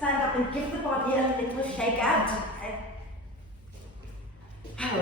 stand up and give the body a little shake out. Okay. Go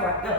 for it, go.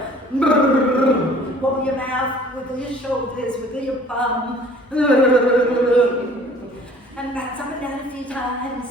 Open your mouth, wiggle your shoulders, wiggle your bum. And bounce up and down a few times.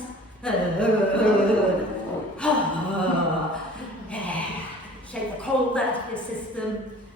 Shake the cold out of your system.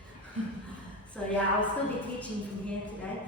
So yeah, I'll still be teaching from here today.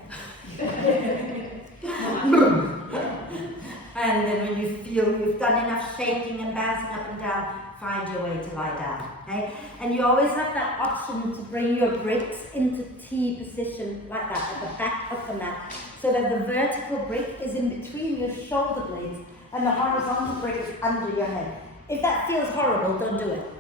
And then when you feel you've done enough shaking and bouncing up and down, find your way to lie down. Okay? And you always have that option to bring your bricks into T position like that at the back of the mat, so that the vertical brick is in between your shoulder blades and the horizontal brick is under your head. If that feels horrible, don't do it.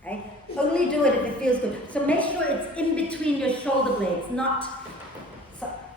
Okay? Only do it if it feels good. So make sure it's in between your shoulder blades, not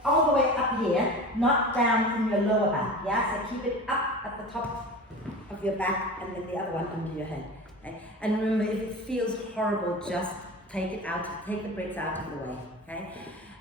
all the way up here, not down in your lower back. Yeah, so keep it up at the top of your back and then the other one under your head. Okay? And remember, if it feels horrible, just take it out, take the bricks out of the way. Okay?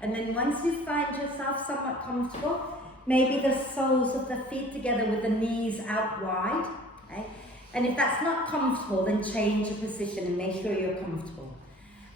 And then once you find yourself somewhat comfortable, maybe the soles of the feet together with the knees out wide. Okay? And if that's not comfortable, then change your position and make sure you're comfortable.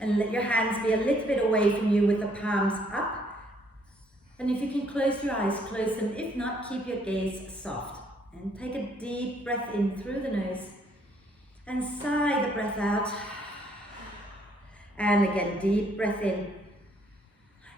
And let your hands be a little bit away from you with the palms up. And if you can close your eyes, close them. If not, keep your gaze soft. And take a deep breath in through the nose. And sigh the breath out. And again, deep breath in.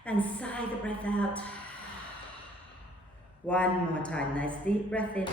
And sigh the breath out. One more time. Nice deep breath in.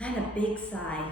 And a big sigh.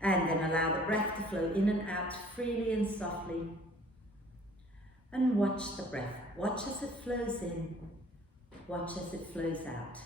And then allow the breath to flow in and out freely and softly. And watch the breath. Watch as it flows in. Watch as it flows out.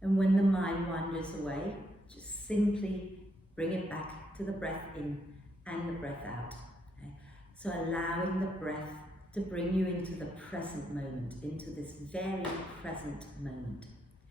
And when the mind wanders away, just simply bring it back to the breath in and the breath out. Okay? So allowing the breath to bring you into the present moment, into this very present moment.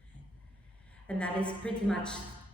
Okay? And that is pretty much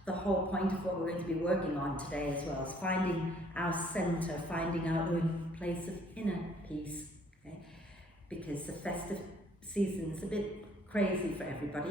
the whole point of what we're going to be working on today as well, is finding our center, finding our own place of inner peace. Okay? Because the festive season is a bit crazy for everybody.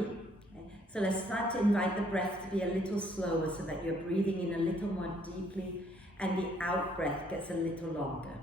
Okay? So let's start to invite the breath to be a little slower so that you're breathing in a little more deeply and the out breath gets a little longer.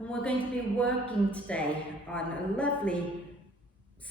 And we're going to be working today on a lovely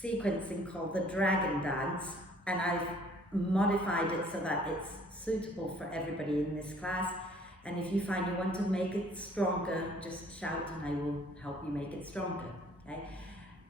sequencing called the Dragon Dance, and I've modified it so that it's suitable for everybody in this class. And if you find you want to make it stronger, just shout and I will help you make it stronger. Okay?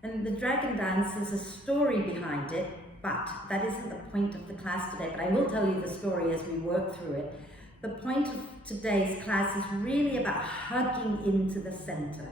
And the Dragon Dance, there's a story behind it, but that isn't the point of the class today. But I will tell you the story as we work through it. The point of today's class is really about hugging into the center.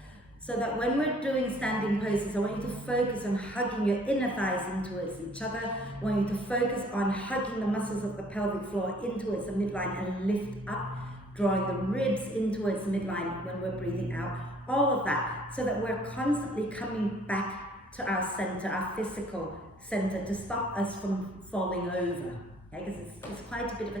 So that when we're doing standing poses, I want you to focus on hugging your inner thighs in towards each other. I want you to focus on hugging the muscles of the pelvic floor in towards the midline and lift up, drawing the ribs in towards the midline when we're breathing out. All of that, so that we're constantly coming back to our center, our physical center, to stop us from falling over. Okay? Because it's quite a bit of a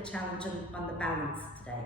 challenge on the balance today.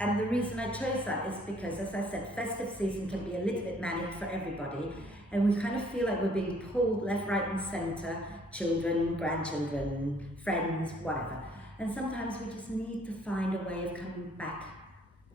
And the reason I chose that is because, as I said, festive season can be a little bit manic for everybody, and we kind of feel like we're being pulled left, right and center, children, grandchildren, friends, whatever. And sometimes we just need to find a way of coming back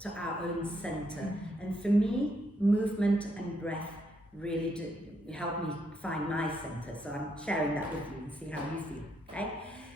to our own center. And for me, movement and breath really do help me find my center. So I'm sharing that with you and see how you feel, okay?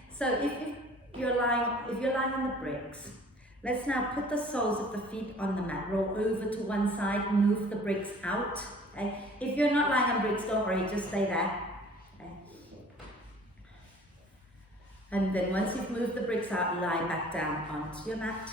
So if you're lying on the bricks, let's now put the soles of the feet on the mat, roll over to one side and move the bricks out. Okay? If you're not lying on bricks, don't worry, just stay there. Okay? And then once you've moved the bricks out, lie back down onto your mat.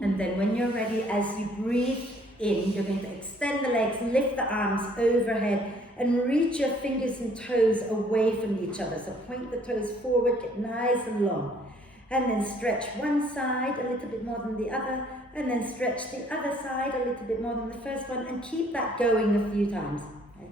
And then when you're ready, as you breathe in, you're going to extend the legs, lift the arms overhead, and reach your fingers and toes away from each other. So point the toes forward, get nice and long. And then stretch one side a little bit more than the other, and then stretch the other side a little bit more than the first one, and keep that going a few times. Okay?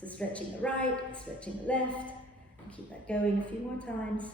So stretching the right, stretching the left, and keep that going a few more times.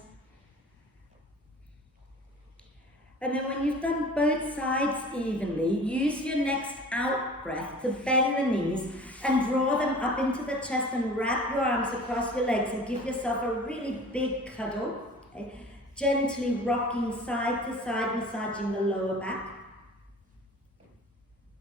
And then when you've done both sides evenly, use your next out breath to bend the knees and draw them up into the chest and wrap your arms across your legs and give yourself a really big cuddle. Okay? Gently rocking side to side, massaging the lower back.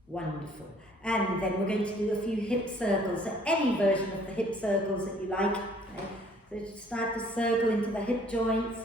Wonderful. And then we're going to do a few hip circles, so any version of the hip circles that you like. Okay? So just start to circle into the hip joints.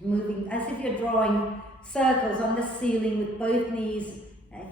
Moving as if you're drawing circles on the ceiling with both knees. Okay?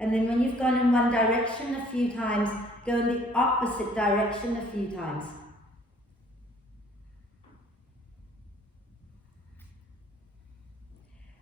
And then when you've gone in one direction a few times, go in the opposite direction a few times.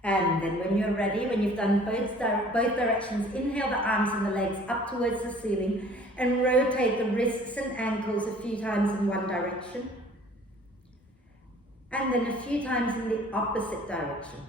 And then when you're ready, when you've done both directions, inhale the arms and the legs up towards the ceiling and rotate the wrists and ankles a few times in one direction. And then a few times in the opposite direction.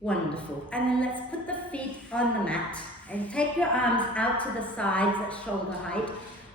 Wonderful. And then let's put the feet on the mat and take your arms out to the sides at shoulder height.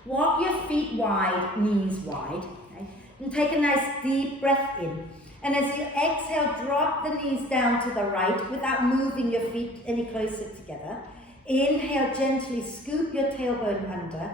Walk your feet wide, knees wide. Okay? And take a nice deep breath in. And as you exhale, drop the knees down to the right without moving your feet any closer together. Inhale, gently scoop your tailbone under.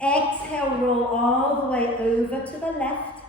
Exhale, roll all the way over to the left.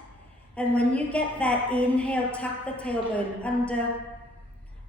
And when you get that, inhale, tuck the tailbone under.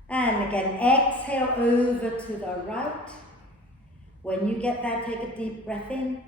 And again, exhale over to the right. When you get that, take a deep breath in.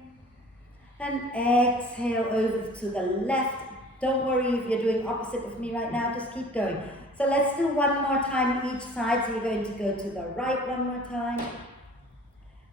And exhale over to the left. Don't worry if you're doing opposite of me right now, just keep going. So let's do one more time each side. So you're going to go to the right one more time.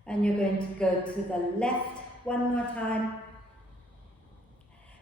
And you're going to go to the left one more time.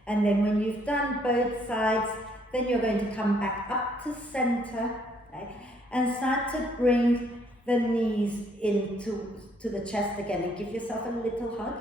And then when you've done both sides, then you're going to come back up to center, right? And start to bring the knees into the chest again and give yourself a little hug.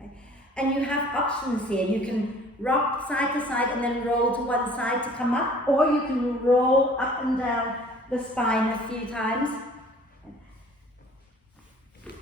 Right? And you have options here. You can rock side to side and then roll to one side to come up, or you can roll up and down the spine a few times.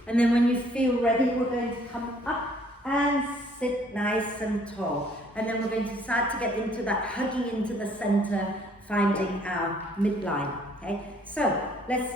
And then when you feel ready, we're going to come up and sit nice and tall. And then we're going to start to get into that hugging into the center, finding our midline. Okay, so let's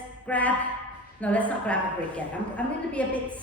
not grab a brick yet. I'm going to be a bit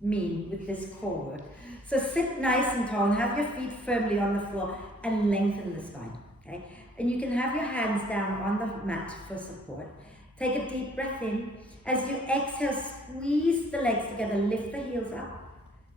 mean with this core work. So sit nice and tall and have your feet firmly on the floor and lengthen the spine. Okay, and you can have your hands down on the mat for support. Take a deep breath in. As you exhale, squeeze the legs together, lift the heels up.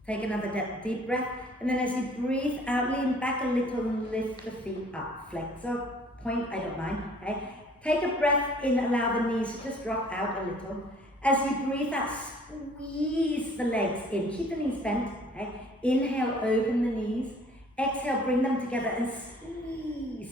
Take another deep breath, and then as you breathe out, lean back a little and lift the feet up. Flex or point, I don't mind. Okay? Take a breath in, allow the knees to just drop out a little. As you breathe out, squeeze the legs in. Keep the knees bent. Okay? Inhale, open the knees. Exhale, bring them together and squeeze.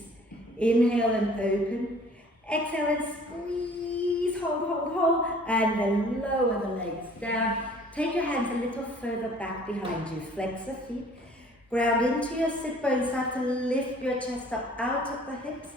Inhale and open. Exhale and squeeze. Hold. And then lower the legs down. Take your hands a little further back behind you. Flex the feet. Ground into your sit bones. Start to lift your chest up out of the hips.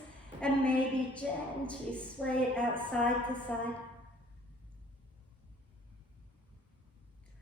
And maybe gently sway it out side to side.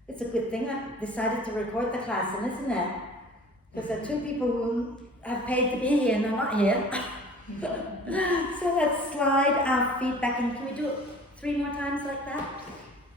It's a good thing I decided to record the class, isn't it? Because there are two people who have paid to be here and are not here. So let's slide our feet back in. Can we do it 3 more times like that?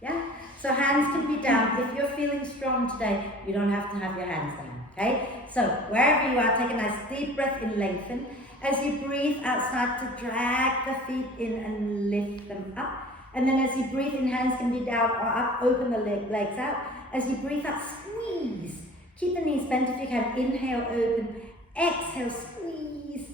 Yeah? So hands can be down. If you're feeling strong today, you don't have to have your hands down. Okay? So wherever you are, take a nice deep breath in, lengthen. As you breathe out, start to drag the feet in and lift them up. And then as you breathe in, hands can be down or up, open the legs out. As you breathe out, squeeze. Keep the knees bent if you can. Inhale, open. Exhale, squeeze.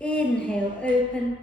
Inhale, open.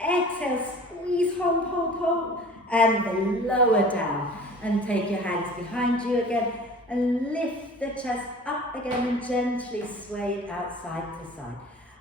Exhale, squeeze, hold. And then lower down. And take your hands behind you again. And lift the chest up again and gently sway it out side to side.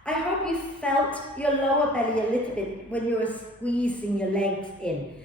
I hope you felt your lower belly a little bit when you were squeezing your legs in.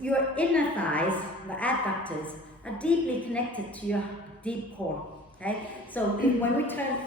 Your inner thighs, the adductors, are deeply connected to your deep core. Okay? So when we tone, I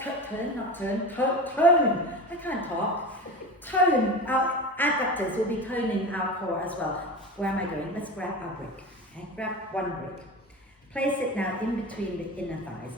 can't talk. Tone, our adductors will be toning our core as well. Where am I going? Let's grab our brick. Okay? Grab one brick. Place it now in between the inner thighs.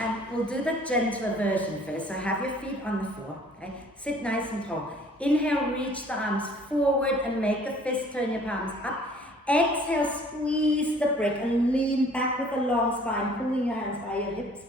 and we'll do the gentler version first. So have your feet on the floor, okay? Sit nice and tall. Inhale, reach the arms forward and make a fist, turn your palms up. Exhale, squeeze the brick and lean back with a long spine, pulling your hands by your hips.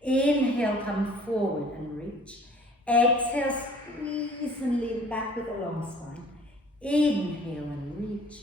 Inhale, come forward and reach. Exhale, squeeze and lean back with a long spine. Inhale and reach.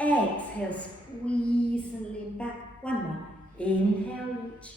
Exhale, squeeze and lean back. One more. Inhale, reach.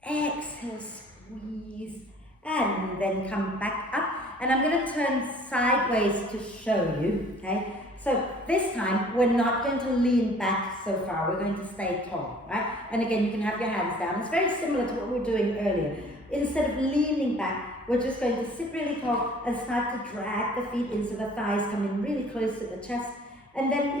Exhale, squeeze, and then come back up. And I'm going to turn sideways to show you, okay? So this time, we're not going to lean back so far. We're going to stay tall, right? And again, you can have your hands down. It's very similar to what we were doing earlier. Instead of leaning back, we're just going to sit really tall and start to drag the feet in so the thighs come in really close to the chest. And then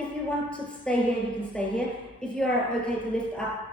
if you want to stay here, you can stay here. If you are okay to lift up,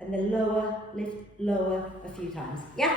and then lower, lift, lower a few times. Yeah?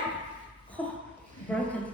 Oh, broken.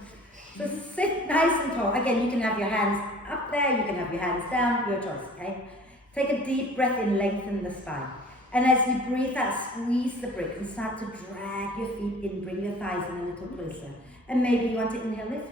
So sit nice and tall. Again, you can have your hands up there, you can have your hands down, your choice, okay? Take a deep breath in, lengthen the spine. And as you breathe out, squeeze the brick and start to drag your feet in, bring your thighs in a little closer. And maybe you want to inhale, lift,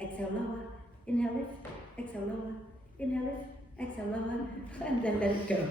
exhale, lower, inhale, lift, exhale, lower, inhale, lift, exhale, lower, and then let it go.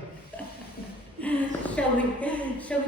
Shall we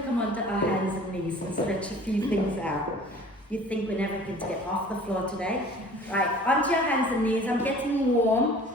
come onto our hands and knees and stretch a few things out? You think we're never going to get off the floor today? Right, onto your hands and knees. I'm getting warm.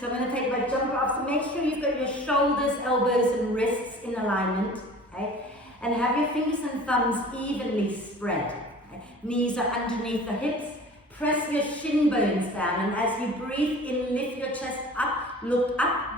So I'm going to take my jumper off. So make sure you've got your shoulders, elbows and wrists in alignment. Okay? And have your fingers and thumbs evenly spread. Okay? Knees are underneath the hips. Press your shin bones down. And as you breathe in, lift your chest up, look up.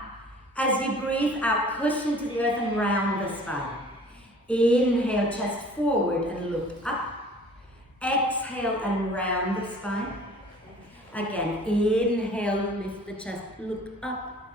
As you breathe out, push into the earth and round the spine. Inhale, chest forward and look up. Exhale and round the spine. Again, inhale, lift the chest, look up.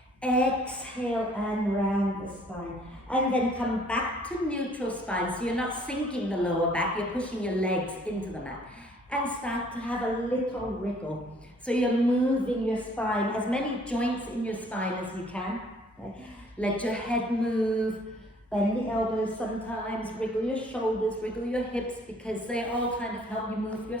Exhale and round the spine. And then come back to neutral spine. So you're not sinking the lower back, you're pushing your legs into the mat. And start to have a little wriggle. So you're moving your spine, as many joints in your spine as you can. Right? Let your head move, bend the elbows sometimes, wriggle your shoulders, wriggle your hips, because they all kind of help you move your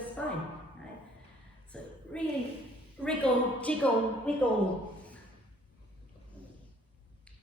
spine. Right? So really wriggle, jiggle, wiggle.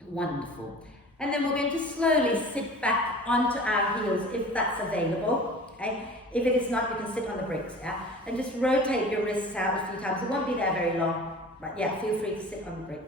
Wonderful. And then we're going to slowly sit back onto our heels if that's available. Okay? If it is not, you can sit on the bricks, yeah? And just rotate your wrists out a few times. It won't be there very long, but yeah, feel free to sit on the brick.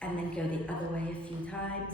And then go the other way a few times.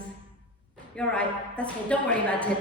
You're right, that's okay, don't worry about it.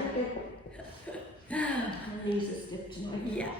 My knees are stiff tonight. Yeah,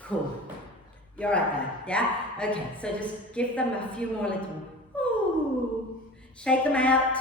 cool. You're right there, yeah? Okay, so just give them a few more little, ooh, shake them out,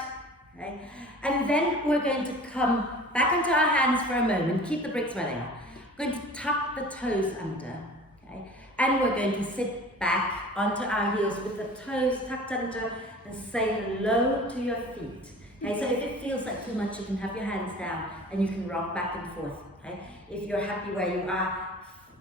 okay? And then we're going to come back onto our hands for a moment, keep the bricks where they are. We're going to tuck the toes under, okay? And we're going to sit back onto our heels with the toes tucked under and say hello to your feet. Okay, so if it feels like too much, you can have your hands down and you can rock back and forth, okay? If you're happy where you are,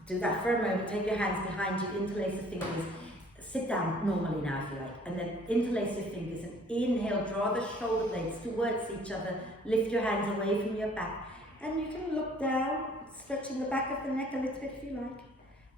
do that for a moment, take your hands behind you, interlace the fingers. Sit down normally now if you like, and then interlace your fingers and inhale, draw the shoulder blades towards each other, lift your hands away from your back, and you can look down, stretching the back of the neck a little bit if you like.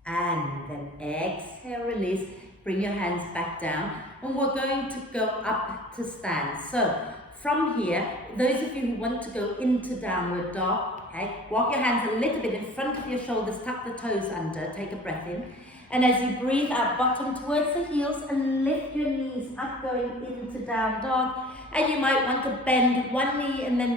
And then exhale, release, bring your hands back down, and we're going to go up to stand. So from here, those of you who want to go into downward dog, okay, walk your hands a little bit in front of your shoulders, tuck the toes under, take a breath in. And as you breathe out, bottom towards the heels and lift your knees up, going into down dog. And you might want to bend one knee and then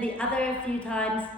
the other a few times,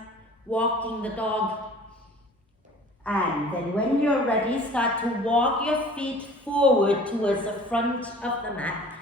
walking the dog. And then when you're ready, start to walk your feet forward towards the front of the mat,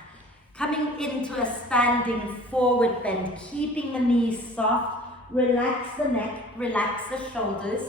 coming into a standing forward bend, keeping the knees soft, relax the neck, relax the shoulders.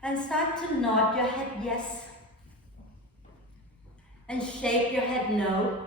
And start to nod your head yes, and shake your head no.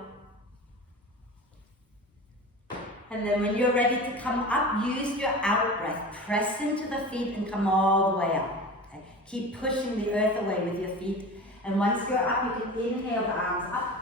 And then when you're ready to come up, use your out breath. Press into the feet and come all the way up. Okay? Keep pushing the earth away with your feet. And once you're up, you can inhale the arms up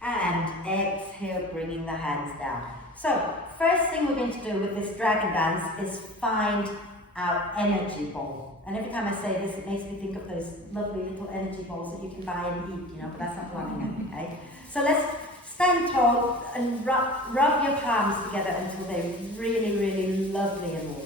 and exhale, bringing the hands down. So first thing we're going to do with this dragon dance is find our energy ball. And every time I say this, it makes me think of those lovely little energy balls that you can buy and eat, you know, but that's not belonging, okay? So let's stand tall and rub your palms together until they're really, really lovely and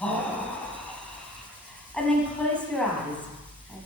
warm. And then close your eyes, okay?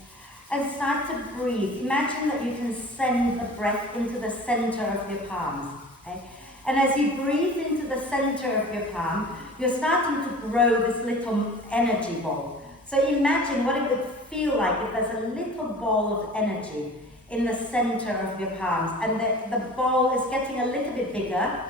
And start to breathe. Imagine that you can send the breath into the center of your palms, okay? And as you breathe into the center of your palm, you're starting to grow this little energy ball. So imagine what it would feel like if there's a little ball of energy in the center of your palms, and the ball is getting a little bit bigger,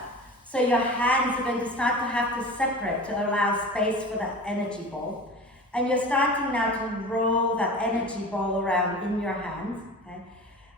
so your hands are going to start to have to separate to allow space for that energy ball. And you're starting now to roll that energy ball around in your hands, okay?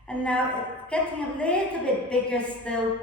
And now it's getting a little bit bigger still.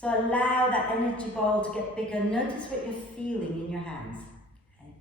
So allow that energy ball to get bigger. Notice what you're feeling in your hands. Okay?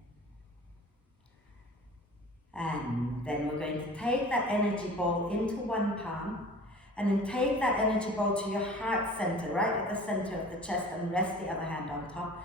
And then we're going to take that energy ball into one palm, and then take that energy ball to your heart center, right at the center of the chest, and rest the other hand on top,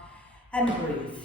and breathe.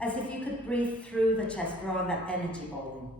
As if you could breathe through the chest, drawing that energy ball in.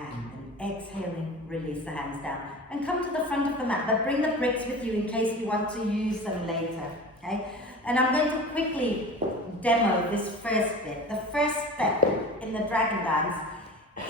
And exhaling, release the hands down. And come to the front of the mat, but bring the bricks with you in case you want to use them later, okay? And I'm going to quickly demo this first bit. The first step in the dragon dance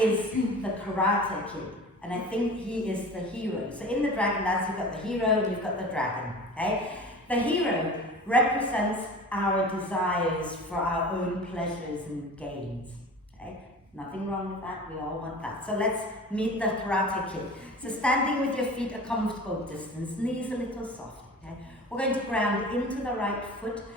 is the Karate Kid. And I think he is the hero. So in the dragon dance, you've got the hero and you've got the dragon, okay? The hero represents our desires for our own pleasures and gains, okay? Nothing wrong with that, we all want that. So let's meet the Karate Kid. So standing with your feet a comfortable distance, knees a little soft, okay? We're going to ground into the right foot,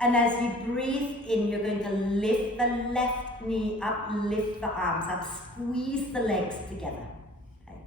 and as you breathe in, you're going to lift the left knee up, lift the arms up, squeeze the legs together, okay?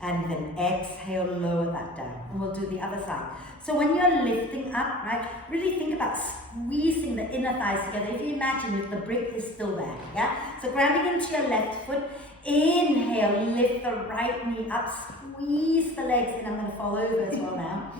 And then exhale, lower that down, and we'll do the other side. So when you're lifting up, right, really think about squeezing the inner thighs together. If you imagine if the brick is still there, yeah? So grounding into your left foot, inhale, lift the right knee up, squeeze the legs in. I'm going to fall over as well now.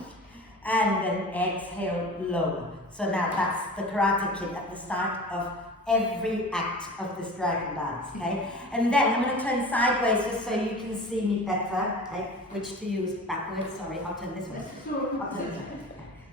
And then exhale, lower. So now that's the Karate Kid at the start of every act of this dragon dance, okay? And then I'm going to turn sideways just so you can see me better, okay? Which to use backwards, sorry, I'll turn this way.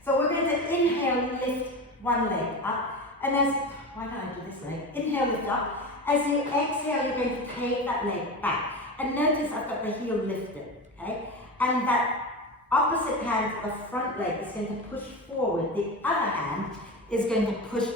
So we're going to inhale, lift one leg up, and as, why don't I do this leg? Inhale, lift up. As you exhale, you're going to take that leg back. And notice I've got the heel lifted, okay? And that opposite hand, the front leg, is going to push forward. The other hand is going to push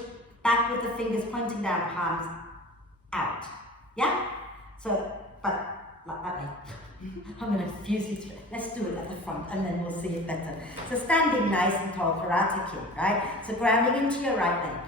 back with the fingers pointing down, palms out. Yeah? So, but like that way. I'm going to fuse you to it. Let's do it at the front and then we'll see it better. So standing nice and tall, Karate Kid, right? So grounding into your right leg.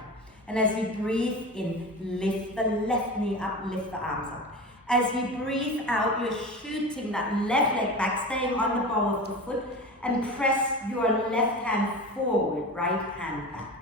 And as you breathe in, lift the left knee up, lift the arms up. As you breathe out, you're shooting that left leg back, staying on the ball of the foot, and press your left hand forward, right hand back.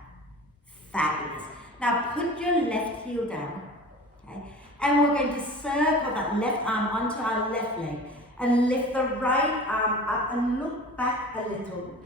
Fabulous. Now put your left heel down, okay? And we're going to circle that left arm onto our left leg and lift the right arm up and look back a little.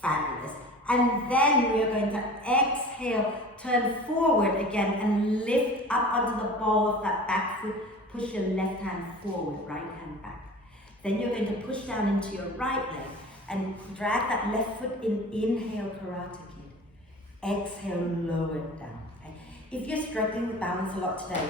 Fabulous. And then we are going to exhale, turn forward again and lift up onto the ball of that back foot. Push your left hand forward, right hand back. Then you're going to push down into your right leg and drag that left foot in. Inhale, Karate Kid. Exhale, lower it down. Okay? If you're struggling with balance a lot today,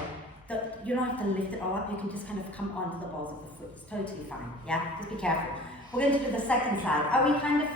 you don't have to lift it all up. You can just kind of come onto the balls of the foot. It's totally fine. Yeah, just be careful. We're going to do the second side. Are we kind of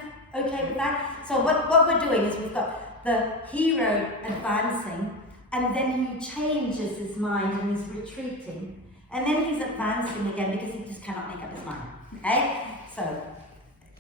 okay with that? So what we're doing is we've got the hero advancing, and then he changes his mind and he's retreating, and then he's advancing again because he just cannot make up his mind. Okay? So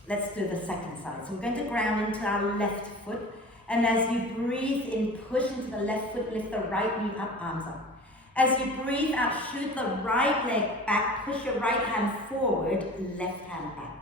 let's do the second side. So we're going to ground into our left foot, and as you breathe in, push into the left foot, lift the right knee up, arms up. As you breathe out, shoot the right leg back, push your right hand forward, left hand back.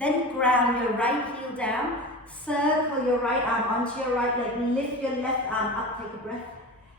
Then ground your right heel down, circle your right arm onto your right leg, lift your left arm up, take a breath.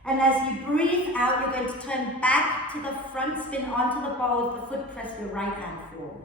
And as you breathe out, you're going to turn back to the front, spin onto the ball of the foot, press your right hand forward.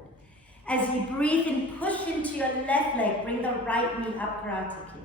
As you breathe in, push into your left leg, bring the right knee up, Karate Kid.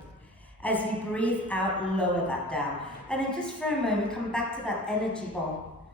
As you breathe out, lower that down. And then just for a moment, come back to that energy ball.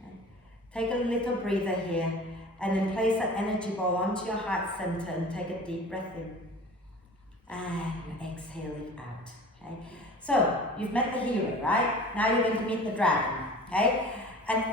Okay. Take a little breather here, and then place that energy ball onto your heart center and take a deep breath in. And you're exhaling out. Okay. So, you've met the hero, right? Now you're going to meet the dragon. Okay? And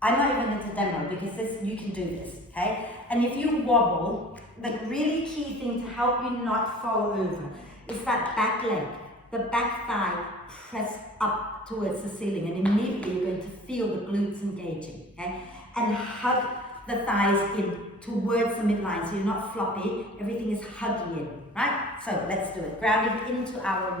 I'm not even going to demo because you can do this. Okay? And if you wobble, the really key thing to help you not fall over is that back leg, the back thigh, press up towards the ceiling, and immediately you're going to feel the glutes engaging, okay? And hug the thighs in towards the midline, so you're not floppy, everything is hugging in, right? So let's do it. Grounding into our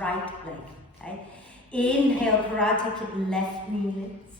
right leg, okay? Inhale, Karate Kid, left knee lifts.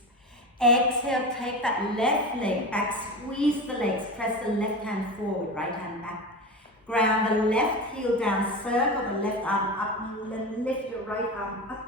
Exhale, take that left leg back, squeeze the legs, press the left hand forward, right hand back. Ground the left heel down, circle the left arm up, and lift your right arm up.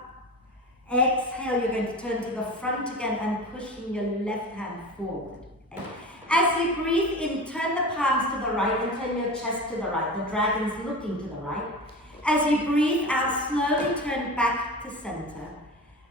Exhale, you're going to turn to the front again and pushing your left hand forward. Okay? As you breathe in, turn the palms to the right and turn your chest to the right. The dragon's looking to the right. As you breathe out, slowly turn back to center.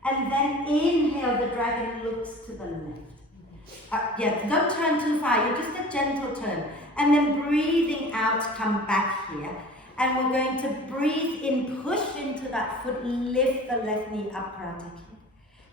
And then inhale, the dragon looks to the left. Don't turn too far, you're just a gentle turn. And then breathing out, come back here. And we're going to breathe in, push into that foot, lift the left knee up, Karate Kid.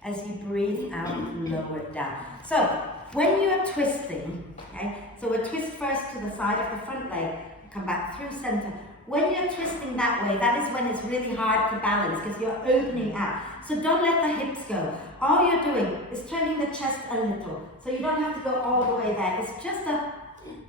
As you breathe out, lower it down. So, when you're twisting, okay, so we'll twist first to the side of the front leg, come back through center. When you're twisting that way, that is when it's really hard to balance because you're opening out. So don't let the hips go. All you're doing is turning the chest a little. So you don't have to go all the way there. It's just a,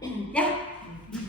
yeah. Okay.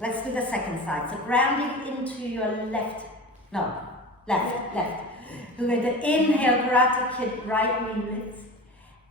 Let's do the second side. So grounding into your left. We're going to inhale, Karate Kid, right knee lifts.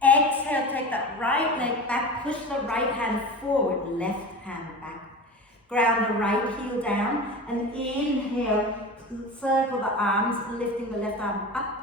Exhale, take that right leg back, push the right hand forward, left hand back. Ground the right heel down and inhale, circle the arms, lifting the left arm up.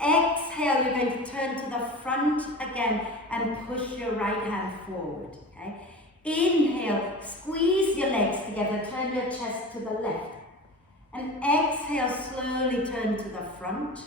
Exhale, you're going to turn to the front again and push your right hand forward. Okay? Inhale, squeeze your legs together, turn your chest to the left. And exhale, slowly turn to the front.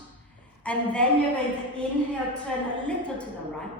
And then you're going to inhale, turn a little to the right.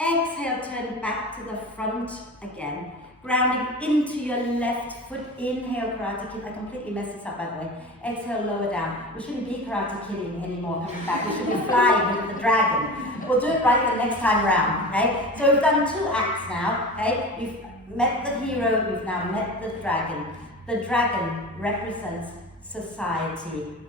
Exhale, turn back to the front again. Grounding into your left foot. Inhale, Karate Kid. I completely messed this up, by the way. Exhale, lower down. We shouldn't be Karate Kidding anymore coming back. We should be flying with the dragon. We'll do it right the next time around, okay? So we've done 2 acts now, okay? You've met the hero, you've now met the dragon. The dragon represents society,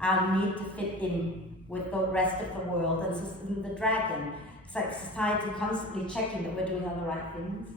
our need to fit in with the rest of the world. And so the dragon, it's like society constantly checking that we're doing all the right things.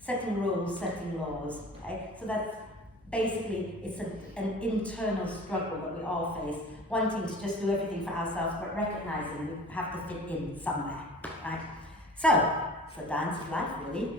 Setting rules, setting laws, okay? So that's basically, it's an internal struggle that we all face, wanting to just do everything for ourselves, but recognizing we have to fit in somewhere, right? So, it's a dance of life, really.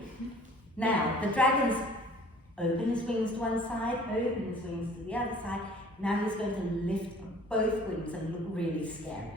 Now, the dragon's open his wings to one side, open his wings to the other side. Now he's going to lift both wings and look really scary,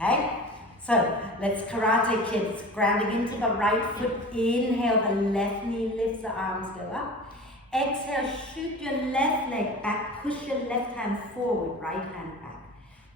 okay? So, let's Karate Kids, grounding into the right foot. Inhale, the left knee lifts, the arms go up. Exhale, shoot your left leg back, push your left hand forward, right hand back.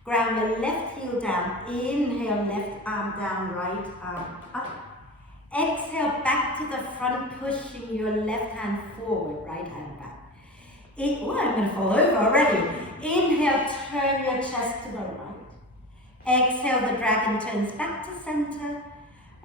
Ground your left heel down. Inhale, left arm down, right arm up. Exhale, back to the front, pushing your left hand forward, right hand back. I'm going to fall over already. Inhale, turn your chest to the right. Exhale, the dragon turns back to center.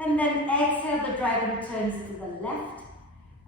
And then exhale, the dragon turns to the left.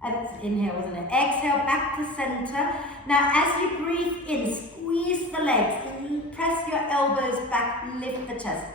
And inhale, wasn't it? Exhale, back to center. Now, as you breathe in, squeeze the legs. Press your elbows back, lift the chest.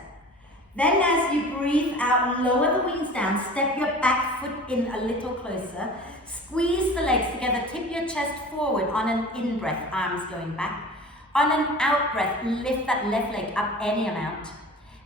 Then as you breathe out, lower the wings down. Step your back foot in a little closer. Squeeze the legs together. Tip your chest forward on an in-breath, arms going back. On an out-breath, lift that left leg up any amount.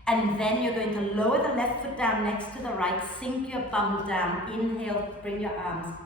And then you're going to lower the left foot down next to the right, sink your bum down. Inhale, bring your arms up.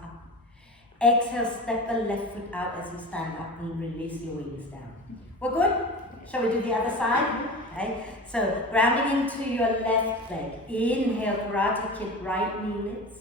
Exhale, step the left foot out as you stand up and release your wings down. We're good? Shall we do the other side? Okay. So, grounding into your left leg. Inhale, Karate Kid, right knee lifts.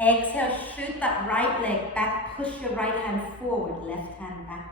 Exhale, shoot that right leg back, push your right hand forward, left hand back.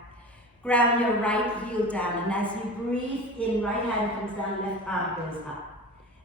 Ground your right heel down, and as you breathe in, right hand comes down, left arm goes up.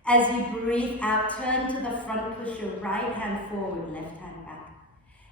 As you breathe out, turn to the front, push your right hand forward, left hand back.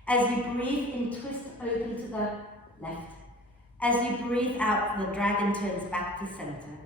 As you breathe in, twist open to the left. As you breathe out, the dragon turns back to center.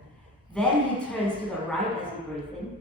Then he turns to the right as you breathe in.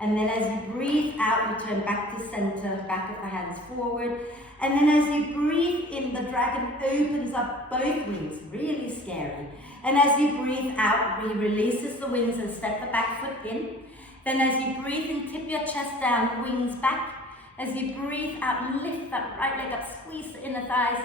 And then as you breathe out, you turn back to center, back of the hands forward. And then as you breathe in, the dragon opens up both wings, really scary. And as you breathe out, he releases the wings and step the back foot in. Then as you breathe in, tip your chest down, wings back. As you breathe out, lift that right leg up, squeeze the inner thighs.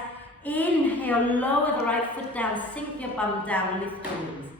Inhale, lower the right foot down, sink your bum down, lift the wings.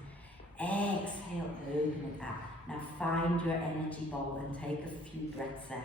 Exhale, open it up. Now find your energy ball and take a few breaths there.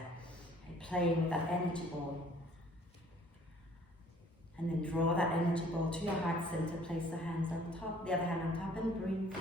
Okay, playing with that energy ball. And then draw that energy ball to your heart center, place the hands on top, the other hand on top, and breathe.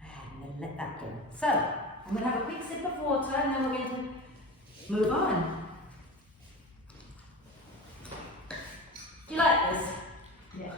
And then let that go. So, I'm going to have a quick sip of water and then we're going to move on. Do you like this? Yeah.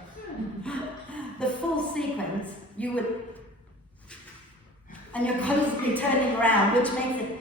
The full sequence, you would, and you're constantly turning around, which makes it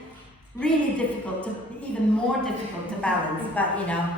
really difficult, even more difficult to balance. But you know,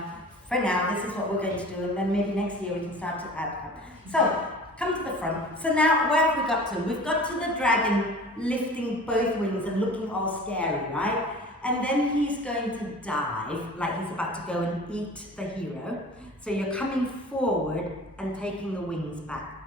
for now, this is what we're going to do, and then maybe next year we can start to add up. So, come to the front. So now, where have we got to? We've got to the dragon lifting both wings and looking all scary, right? And then he's going to dive, like he's about to go and eat the hero. So you're coming forward and taking the wings back.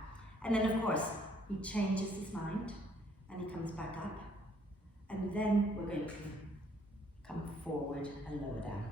And then of course, he changes his mind and he comes back up. And then we're going to come forward and lower down.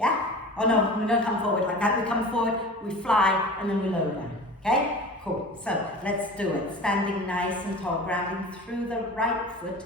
Yeah? Oh no, we don't come forward like that. We come forward, we fly, and then we lower down. Okay? Cool. So let's do it. Standing nice and tall, grounding through the right foot.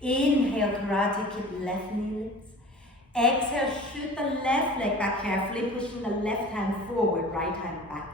Inhale, karate, keep left knee lifts. Exhale, shoot the left leg back carefully, pushing the left hand forward, right hand back.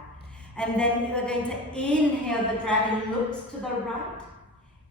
And then we're going to inhale, the dragon looks to the right.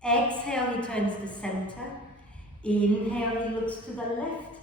Exhale, he turns to center. Inhale, he looks to the left.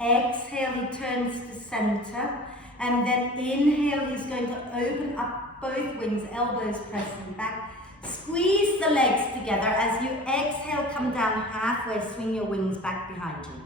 Exhale, he turns to center. And then inhale, he's going to open up both wings, elbows pressing back. Squeeze the legs together. As you exhale, come down halfway, swing your wings back behind you.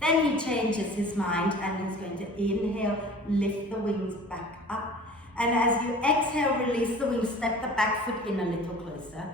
Then he changes his mind and he's going to inhale, lift the wings back up. And as you exhale, release the wings, step the back foot in a little closer.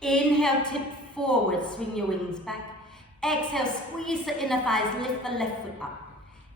Inhale, tip forward, swing your wings back. Exhale, squeeze the inner thighs, lift the left foot up.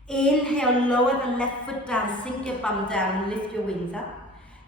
Inhale, lower the left foot down, sink your bum down, lift your wings up.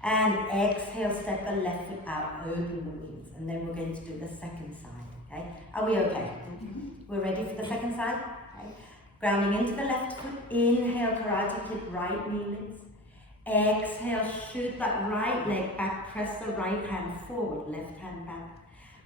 And exhale, step the left foot out, open the wings. And then we're going to do the second side, okay? Are we okay? We're ready for the second side? Grounding into the left foot, inhale, karate kick, right knee lifts. Exhale, shoot that right leg back, press the right hand forward, left hand back.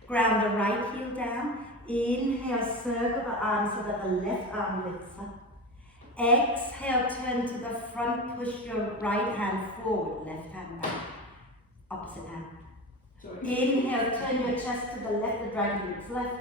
Ground the right heel down, inhale, circle the arm so that the left arm lifts up. Exhale, turn to the front, push your right hand forward, left hand back. Opposite hand. Inhale, turn your chest to the left, the dragon looks left.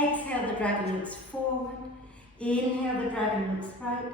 Exhale, the dragon looks forward. Inhale, the dragon looks right.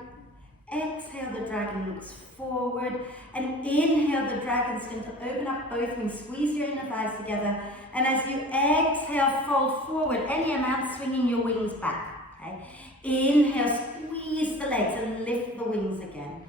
Exhale, the dragon looks forward. And inhale, the dragon's going to open up both wings. Squeeze your inner thighs together. And as you exhale, fold forward. Any amount, swinging your wings back. Okay? Inhale, squeeze the legs and lift the wings again.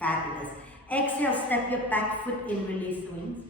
Fabulous. Exhale, step your back foot in, release the wings.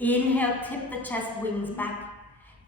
Inhale, tip the chest, wings back.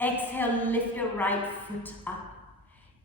Exhale, lift your right foot up.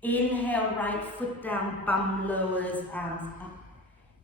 Inhale, right foot down, bum lowers, arms up.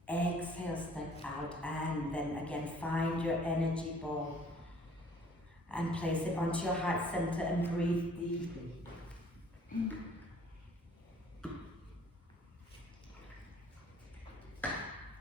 Exhale, step out, and then again find your energy ball and place it onto your heart center and breathe deeply.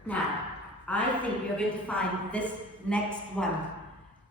Now, I think you're going to find this next one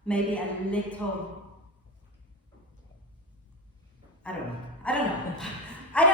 maybe a little, I don't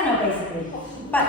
know basically, but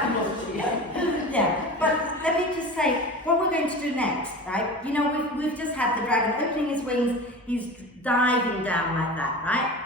yeah, but let me just say what we're going to do next, right? You know, we've just had the dragon opening his wings, he's diving down like that, right?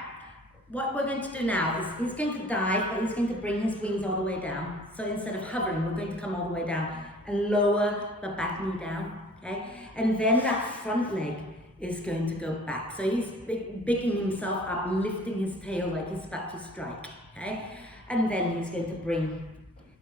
what we're going to do now is he's going to dive, but he's going to bring his wings all the way down. So instead of hovering, we're going to come all the way down and lower the back knee down, okay? And then that front leg is going to go back. So he's bigging himself up, lifting his tail like he's about to strike, okay? And then he's going to bring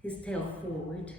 his tail forward,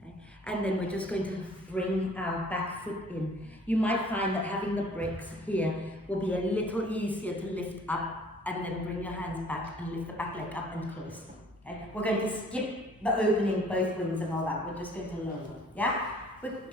okay? And then we're just going to bring our back foot in. You might find that having the bricks here will be a little easier to lift up, and then bring your hands back and lift the back leg up and close. Okay? We're going to skip the opening, both wings and all that. We're just going to lower. Yeah?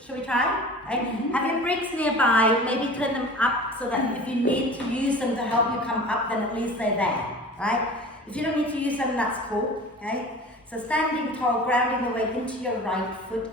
Shall we try? Okay? Have your bricks nearby. Maybe turn them up so that if you need to use them to help you come up, then at least they're there. Right? If you don't need to use them, that's cool. Okay? So standing tall, grounding the weight into your right foot.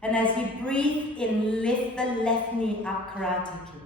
And as you breathe in, lift the left knee up, karate kick.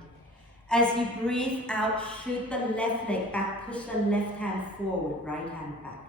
As you breathe out, shoot the left leg back, push the left hand forward, right hand back.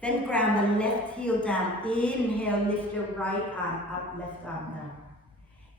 Then ground the left heel down. Inhale, lift your right arm up, left arm down.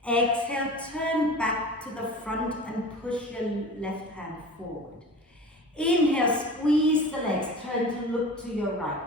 Exhale, turn back to the front and push your left hand forward. Inhale, squeeze the legs, turn to look to your right.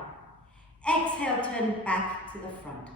Exhale, turn back to the front.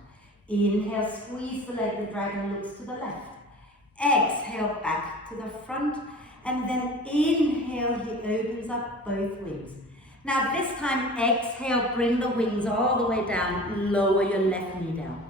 Inhale, squeeze the leg, the dragon looks to the left. Exhale, back to the front, and then inhale, he opens up both wings. Now this time, exhale, bring the wings all the way down, lower your left knee down.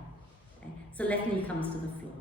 Okay? So left knee comes to the floor.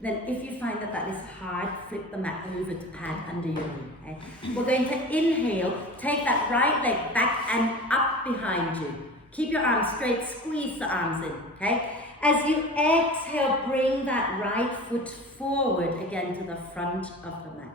Then if you find that that is hard, flip the mat over to pad under your knee. Okay? We're going to inhale, take that right leg back and up behind you. Keep your arms straight, squeeze the arms in, okay? As you exhale, bring that right foot forward again to the front of the mat.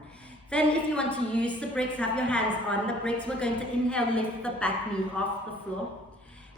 Then if you want to use the bricks, have your hands on the bricks. We're going to inhale, lift the back knee off the floor.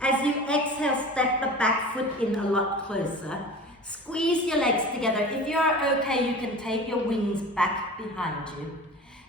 As you exhale, step the back foot in a lot closer. Squeeze your legs together. If you're okay, you can take your wings back behind you.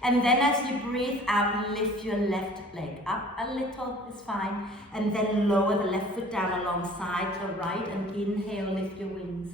And then as you breathe out, lift your left leg up a little, is fine. And then lower the left foot down alongside the right and inhale, lift your wings.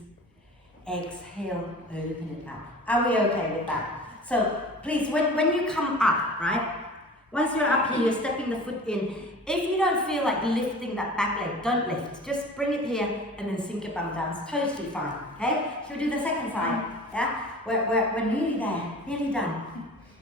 Exhale, open it up. Are we okay with that? So please, when you come up, right? Once you're up here, you're stepping the foot in. If you don't feel like lifting that back leg, don't lift. Just bring it here and then sink your bum down. It's totally fine, okay? Should we do the second side? Yeah? We're nearly there, nearly done.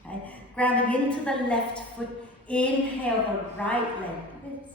Okay. Grounding into the left foot, inhale the right leg lifts.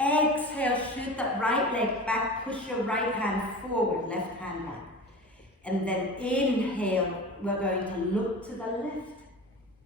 Exhale, shoot that right leg back, push your right hand forward, left hand back. And then inhale, we're going to look to the left.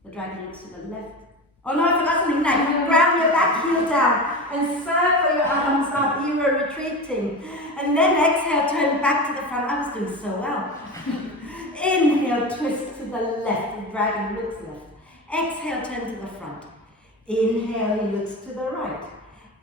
The dragon looks to the left. Oh no, I forgot something now. Ground your back heel down and circle your arms up, you were retreating. And then exhale, turn back to the front. I was doing so well. Inhale, twist to the left, the dragon looks left. Exhale, turn to the front. Inhale, he looks to the right.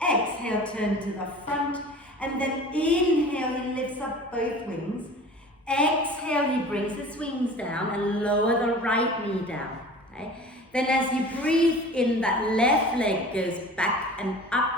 Exhale, turn to the front. And then inhale, he lifts up both wings. Exhale, he brings his wings down and lower the right knee down. Okay? Then as you breathe in, that left leg goes back and up.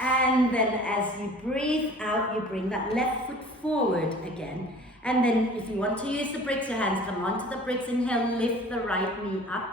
And then as you breathe out, you bring that left foot forward again. And then if you want to use the bricks, your hands come onto the bricks. Inhale, lift the right knee up.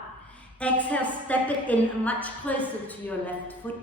Exhale, step it in much closer to your left foot.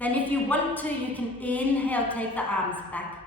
Then if you want to, you can inhale, take the arms back.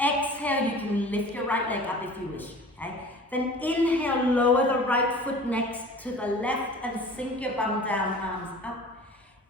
Exhale, you can lift your right leg up if you wish. Okay? Then inhale, lower the right foot next to the left and sink your bum down, arms up.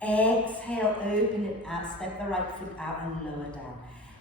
Exhale, open it out, step the right foot out and lower down.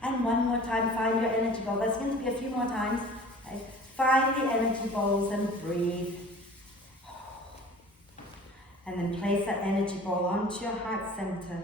And one more time, find your energy ball. There's going to be a few more times. Okay? Find the energy balls and breathe. And then place that energy ball onto your heart center.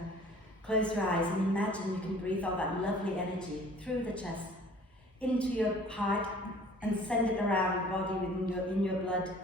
Close your eyes and imagine you can breathe all that lovely energy through the chest, into your heart, and send it around the body in your blood.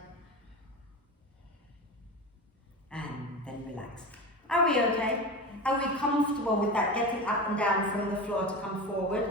And then relax. Are we okay? Are we comfortable with that getting up and down from the floor to come forward?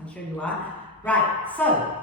I'm sure you are. Right, so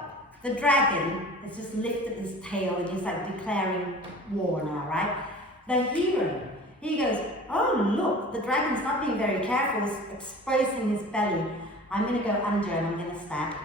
the dragon has just lifted his tail and he's like declaring war now, right? The hero, he goes, oh look, the dragon's not being very careful, he's exposing his belly. I'm going to go under and I'm going to stab him.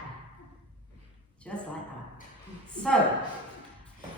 Just like that. So,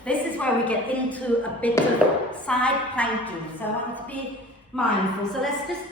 this is where we get into a bit of side planking. So I want you to be mindful. So let's just,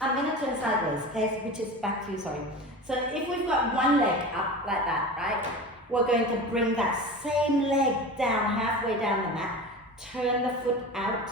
I'm going to turn sideways, okay, which is back to you, sorry. So if we've got one leg up like that, right, we're going to bring that same leg down, halfway down the mat, turn the foot out,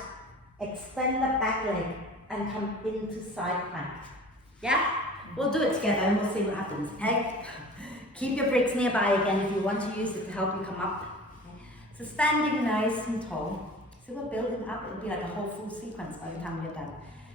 extend the back leg, and come into side plank. Yeah? We'll do it together and we'll see what happens, okay? Keep your bricks nearby again if you want to use it to help you come up. Okay? So standing nice and tall. So we're building up, it'll be like a whole full sequence by the time you're done.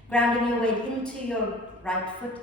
Grounding your weight into your right foot.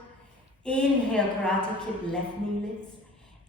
Inhale, Karate Kid, left knee lifts.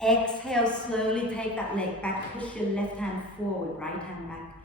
Exhale, slowly take that leg back, push your left hand forward, right hand back.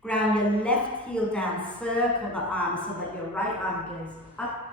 Ground your left heel down, circle the arm so that your right arm goes up.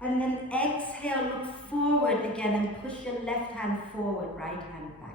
And then exhale, look forward again and push your left hand forward, right hand back.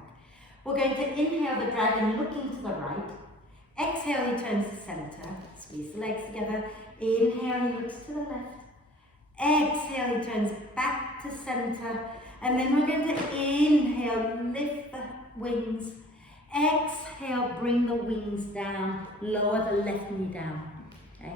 We're going to inhale the dragon, looking to the right. Exhale, he turns to center. Squeeze the legs together. Inhale, he looks to the left. Exhale, he turns back to center. And then we're going to inhale, lift the wings. Exhale, bring the wings down. Lower the left knee down. Okay.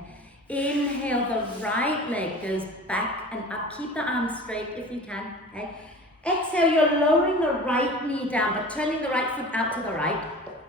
Inhale, the right leg goes back and up. Keep the arms straight if you can. Okay. Exhale, you're lowering the right knee down, but turning the right foot out to the right.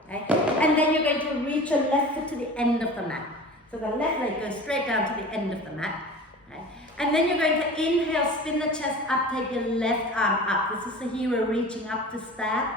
Okay. And then you're going to reach your left foot to the end of the mat. So the left leg goes straight down to the end of the mat. Okay. And then you're going to inhale, spin the chest up, take your left arm up. This is the hero reaching up to stab.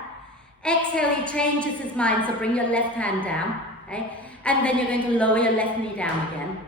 Exhale, he changes his mind, so bring your left hand down. Okay. And then you're going to lower your left knee down again.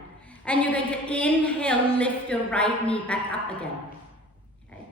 And you're going to inhale, lift your right knee back up again. Okay.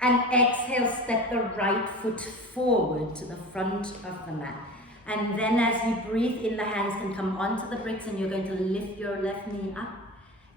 And exhale, step the right foot forward to the front of the mat. And then as you breathe in, the hands can come onto the bricks and you're going to lift your left knee up.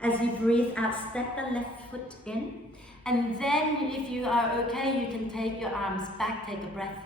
As you breathe out, step the left foot in. And then if you are okay, you can take your arms back, take a breath.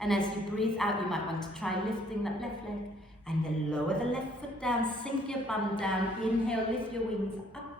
And as you breathe out, you might want to try lifting that left leg. And then lower the left foot down, sink your bum down. Inhale, lift your wings up.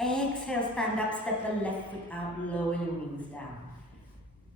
Exhale, stand up, step the left foot out, lower your wings down.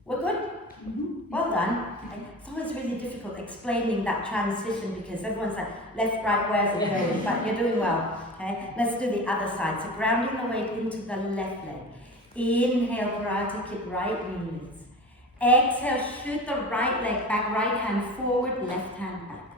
We're good? Mm-hmm. Well done. It's always really difficult explaining that transition because everyone's like, left, right, where's it going? But you're doing well. Okay? Let's do the other side. So grounding the weight into the left leg. Inhale, Karate Kid, right knee lifts. Exhale, shoot the right leg back, right hand forward, left hand back.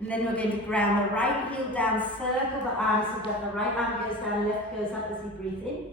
And then we're going to ground the right heel down, circle the arms so that the right arm goes down, left goes up as you breathe in.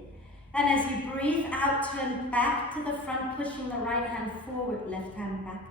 And as you breathe out, turn back to the front, pushing the right hand forward, left hand back.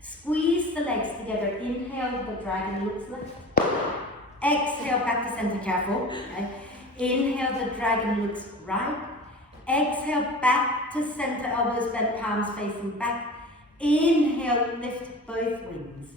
Squeeze the legs together. Inhale, the dragon looks left. Exhale, back to center, careful. Okay. Inhale, the dragon looks right. Exhale, back to center, elbows bent, palms facing back. Inhale, lift both wings.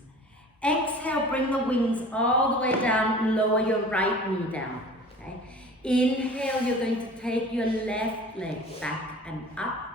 Exhale, bring the wings all the way down, lower your right knee down. Okay. Inhale, you're going to take your left leg back and up.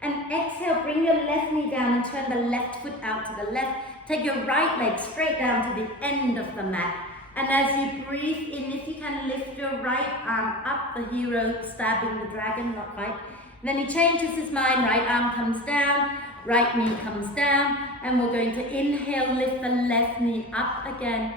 And exhale, bring your left knee down and turn the left foot out to the left. Take your right leg straight down to the end of the mat. And as you breathe in, if you can lift your right arm up, the hero stabbing the dragon, not quite. And then he changes his mind, right arm comes down, right knee comes down, and we're going to inhale, lift the left knee up again.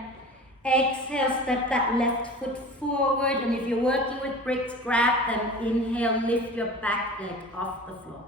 Exhale, step that left foot forward, and if you're working with bricks, grab them. Inhale, lift your back leg off the floor.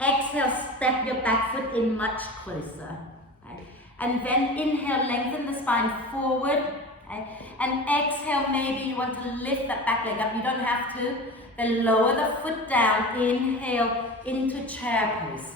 Exhale, step your back foot in much closer. Okay. And then inhale, lengthen the spine forward. Okay. And exhale, maybe you want to lift that back leg up. You don't have to. Then lower the foot down. Inhale into chair pose.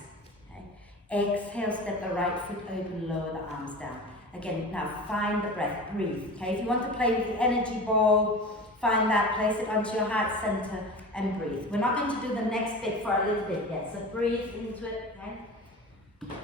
Okay. Exhale, step the right foot open, lower the arms down. Again, now find the breath, breathe. Okay. If you want to play with the energy ball, find that, place it onto your heart center and breathe. We're not going to do the next bit for a little bit yet. So breathe into it. Okay.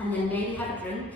And then maybe have a drink.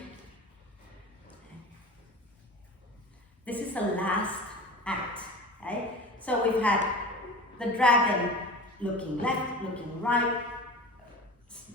This is the last act, okay? So we've had the dragon looking left, looking right,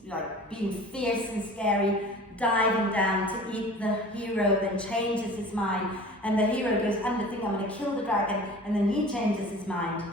like being fierce and scary, diving down to eat the hero, then changes his mind, and the hero goes under, think I'm going to kill the dragon, and then he changes his mind.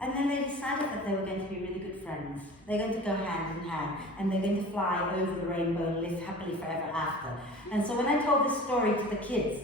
And then they decided that they were going to be really good friends. They're going to go hand in hand, and they're going to fly over the rainbow and live happily forever after. And so when I told this story to the kids,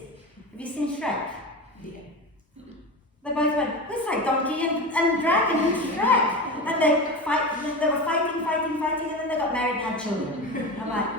if you seen Shrek? Yeah. They both went, it's like donkey and dragon and Shrek. And they were fighting, and then they got married and had children. I'm like,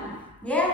yeah,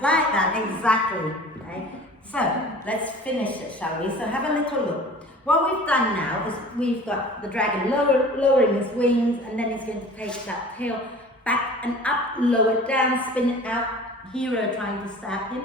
like that, exactly. Okay? So, let's finish it, shall we? So have a little look. What we've done now is we've got the dragon lowering his wings, and then he's going to take that tail back and up, lower down, spin it out. Hero trying to stab him.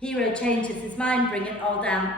Hero changes his mind, bring it all down.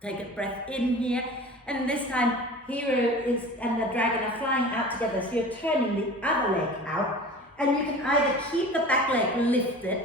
Take a breath in here, and this time Hero and the dragon are flying out together, so you're turning the other leg out, and you can either keep the back leg lifted,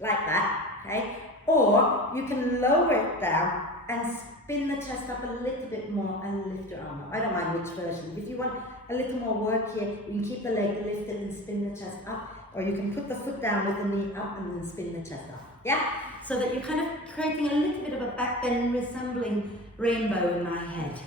like that, okay, or you can lower it down and spin the chest up a little bit more and lift your arm up. I don't mind which version. If you want a little more work here, you can keep the leg lifted and spin the chest up, or you can put the foot down with the knee up and then spin the chest up, yeah? So that you're kind of creating a little bit of a back bend resembling rainbow in my head.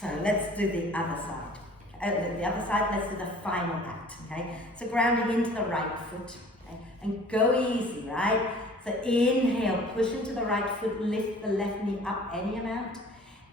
So let's do the other side. Let's do the final act, okay? So grounding into the right foot, okay? And go easy, right? So inhale, push into the right foot, lift the left knee up any amount.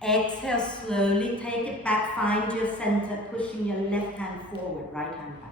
Exhale, slowly take it back, find your center, pushing your left hand forward, right hand back.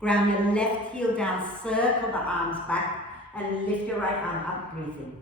Ground your left heel down, circle the arms back, and lift your right arm up, breathing.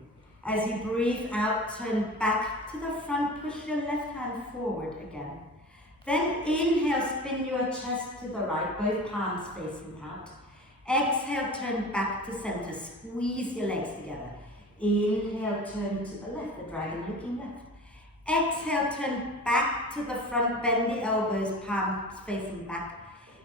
As you breathe out, turn back to the front, push your left hand forward again. Then inhale, spin your chest to the right, both palms facing out. Exhale, turn back to center, squeeze your legs together. Inhale, turn to the left, the dragon looking left. Exhale, turn back to the front, bend the elbows, palms facing back.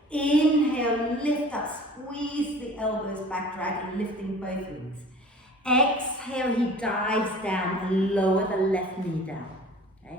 Inhale, lift up, squeeze the elbows back, dragon lifting both wings. Exhale, he dives down and lower the left knee down. Okay?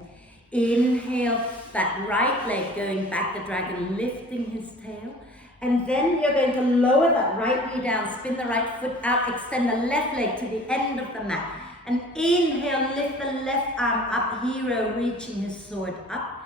Inhale, that right leg going back, the dragon lifting his tail. And then you're going to lower that right knee down, spin the right foot out, extend the left leg to the end of the mat. And inhale, lift the left arm up, hero reaching his sword up.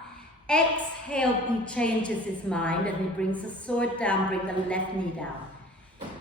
Exhale, he changes his mind and he brings the sword down, bring the left knee down.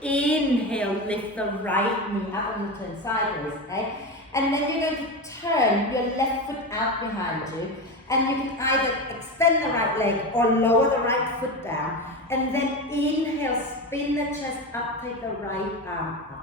Inhale, lift the right knee up and turn sideways, okay? And then you're going to turn your left foot out behind you, and you can either extend the right leg or lower the right foot down, and then inhale, spin the chest up, take the right arm up.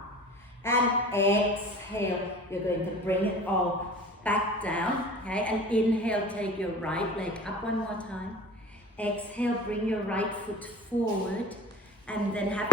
And exhale, you're going to bring it all back down, okay, and inhale, take your right leg up one more time. Exhale, bring your right foot forward, and then have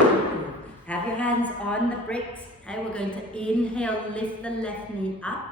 your hands on the bricks. Okay, we're going to inhale, lift the left knee up,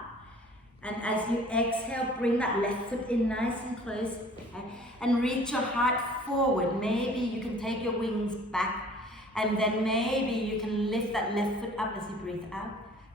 and as you exhale, bring that left foot in nice and close, okay, and reach your heart forward. Maybe you can take your wings back, and then maybe you can lift that left foot up as you breathe out.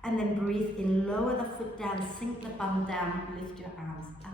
And then breathe in, lower the foot down, sink the bum down, lift your arms up.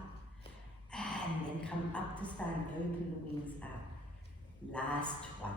And then come up to stand, open the wings out. Last one.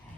Okay.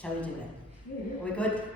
Shall we do it? Yeah. We're good?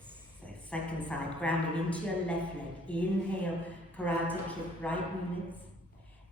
So second side, grounding into your left leg. Inhale, karate kick, right knee lifts.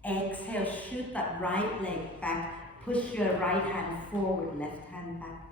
Exhale, shoot that right leg back, push your right hand forward, left hand back.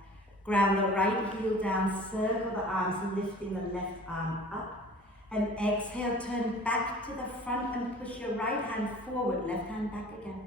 Ground the right heel down, circle the arms, lifting the left arm up. And exhale, turn back to the front and push your right hand forward, left hand back again.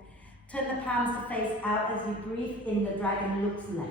Turn the palms to face out. As you breathe in, the dragon looks left.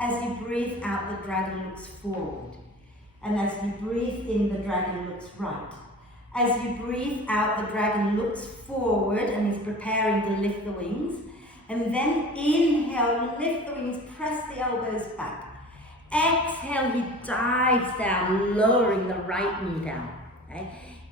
As you breathe out, the dragon looks forward. And as you breathe in, the dragon looks right. As you breathe out, the dragon looks forward and is preparing to lift the wings. And then inhale, lift the wings, press the elbows back. Exhale, he dives down, lowering the right knee down. Okay?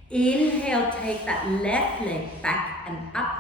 Inhale, take that left leg back and up.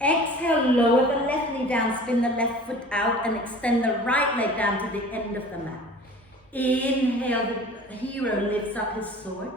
Exhale, lower the left knee down, spin the left foot out and extend the right leg down to the end of the mat. Inhale, the hero lifts up his sword.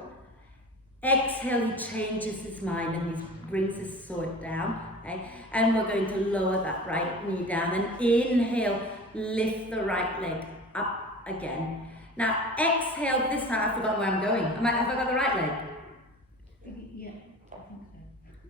Exhale, he changes his mind and he brings his sword down. Okay? And we're going to lower that right knee down and inhale, lift the right leg up again. Now exhale, this time I've forgotten where I'm going. Have I got the right leg? Yeah, I think so.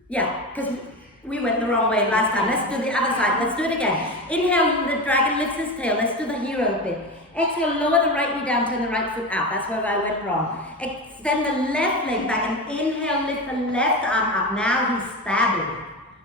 Yeah, because we went the wrong way last time. Let's do the other side. Let's do it again. Inhale, the dragon lifts his tail. Let's do the hero bit. Exhale, lower the right knee down, turn the right foot out. That's where I went wrong. Extend the left leg back and inhale, lift the left arm up. Now he's stabbing.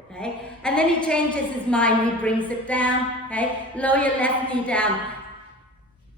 Okay? And then he changes his mind, he brings it down. Okay? Lower your left knee down.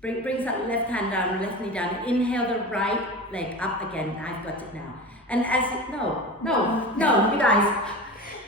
Brings that left hand down, left knee down. Inhale the right leg up again. I've got it now. And as it, no, you guys.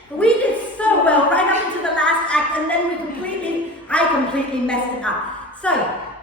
We did so well right up into the last act, and then I completely messed it up. So,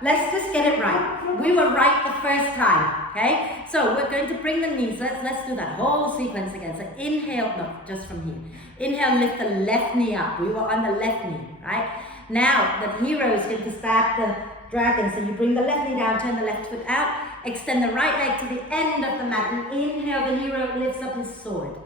let's just get it right. We were right the first time, okay? So, we're going to bring the knees. Let's do that whole sequence again. So, inhale, no, just from here. Inhale, lift the left knee up. We were on the left knee, right? Now, the hero is going to stab the dragon. So, you bring the left knee down, turn the left foot out, extend the right leg to the end of the mat, and inhale, the hero lifts up his sword.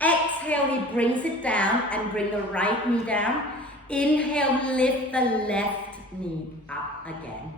Exhale, he brings it down and bring the right knee down. Inhale, lift the left knee up again.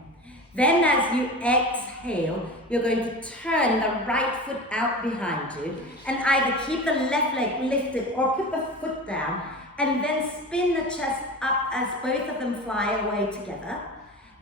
Then as you exhale, you're going to turn the right foot out behind you and either keep the left leg lifted or put the foot down and then spin the chest up as both of them fly away together.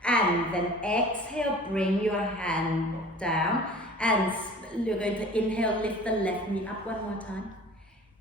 And then exhale, bring your hand down and you're going to inhale, lift the left knee up one more time.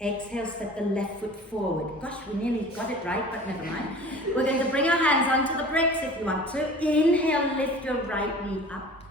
Exhale, step the left foot forward. Gosh, we nearly got it right, but never mind. We're going to bring our hands onto the bricks if you want to. Inhale, lift your right knee up.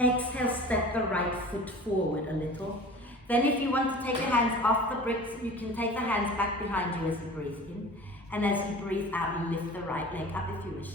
Exhale, step the right foot forward a little. Then if you want to take your hands off the bricks, you can take the hands back behind you as you breathe in. And as you breathe out, lift the right leg up if you wish.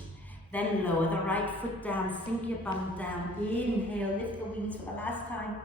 Then lower the right foot down, sink your bum down. Inhale, lift the wings for the last time.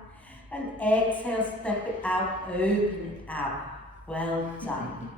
And exhale, step it out, open it out. Well done.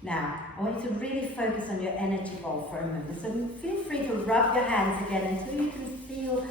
Now, I want you to really focus on your energy ball for a moment. So feel free to rub your hands again until you can feel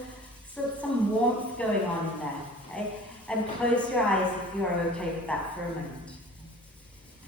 some warmth going on in there. Okay? And close your eyes if you're okay with that for a moment.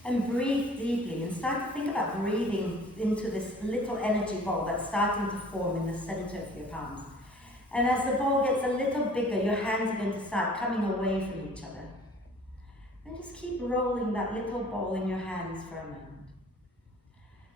And breathe deeply and start to think about breathing into this little energy ball that's starting to form in the center of your palms. And as the ball gets a little bigger, your hands are going to start coming away from each other. And just keep rolling that little ball in your hands for a moment.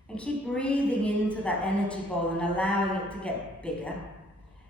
And keep breathing into that energy ball and allowing it to get bigger.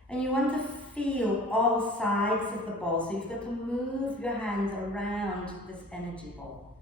And you want to feel all sides of the ball, so you've got to move your hands around this energy ball.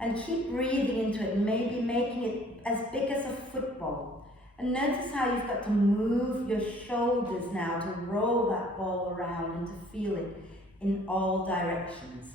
And keep breathing into it, maybe making it as big as a football. And notice how you've got to move your shoulders now to roll that ball around and to feel it in all directions.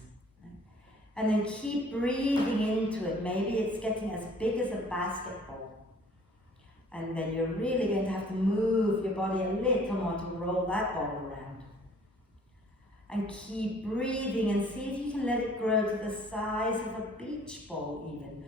And then keep breathing into it. Maybe it's getting as big as a basketball. And then you're really going to have to move your body a little more to roll that ball around. And keep breathing and see if you can let it grow to the size of a beach ball even.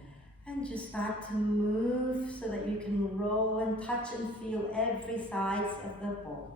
And just start to move so that you can roll and touch and feel every side of the ball.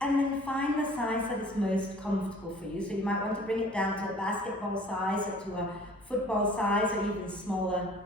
And then find the size that is most comfortable for you. So you might want to bring it down to a basketball size or to a football size or even smaller.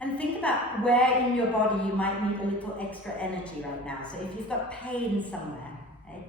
And think about where in your body you might need a little extra energy right now. So if you've got pain somewhere, okay,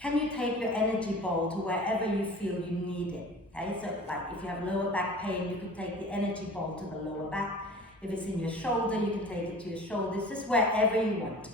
can you take your energy ball to wherever you feel you need it? Okay, so like if you have lower back pain, you can take the energy ball to the lower back. If it's in your shoulder, you can take it to your shoulders, just wherever you want.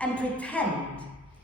And pretend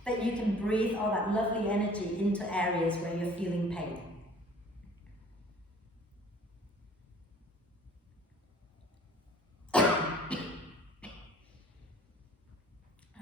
that you can breathe all that lovely energy into areas where you're feeling pain.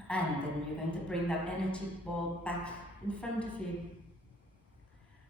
And then you're going to bring that energy ball back in front of you.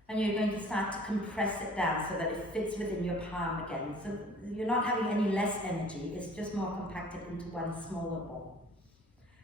And you're going to start to compress it down so that it fits within your palm again. So you're not having any less energy, it's just more compacted into one smaller ball.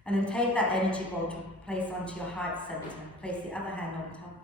And then take that energy ball to place onto your heart center. Place the other hand on top.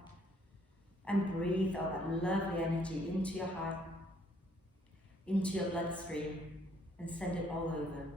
And breathe all that lovely energy into your heart, into your bloodstream, and send it all over.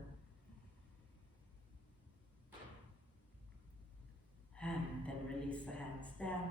And then release the hands down.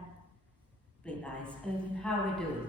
Blink the eyes open. How are we doing?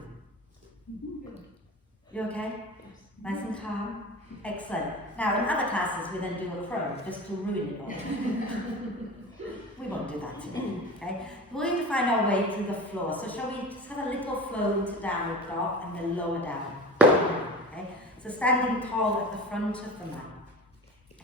Good. You okay? Nice and calm? Excellent. Now in other classes we then do a crow just to ruin it all. We won't do that today. Okay? We're going to find our way to the floor. So shall we just have a little flow into downward dog and then lower down. Okay? So standing tall at the front of the mat.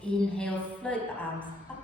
Inhale, float the arms up.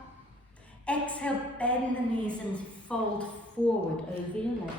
Exhale, bend the knees and fold forward over your legs.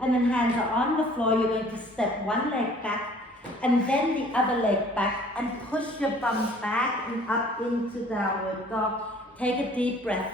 And then hands are on the floor. You're going to step one leg back and then the other leg back and push your bum back and up into downward dog. Take a deep breath.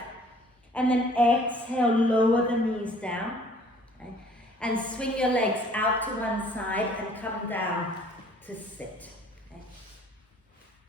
And then exhale, lower the knees down. Okay? And swing your legs out to one side and come down to sit. Okay?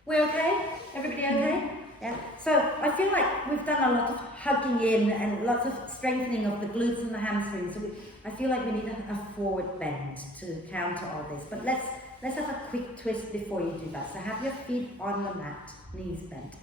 We okay? Everybody okay? Yeah. So I feel like we've done a lot of hugging in and lots of strengthening of the glutes and the hamstrings. So I feel like we need a forward bend to counter all this. But let's have a quick twist before you do that. So have your feet on the mat, knees bent.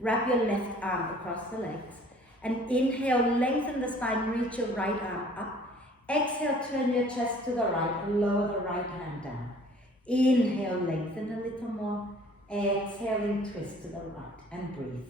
Wrap your left arm across the legs. And inhale, lengthen the spine, reach your right arm up. Exhale, turn your chest to the right and lower the right hand down. Inhale, lengthen a little more. Exhaling, twist to the right and breathe.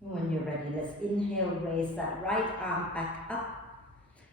When you're ready, let's inhale, raise that right arm back up.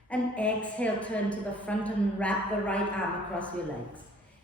And exhale, turn to the front and wrap the right arm across your legs.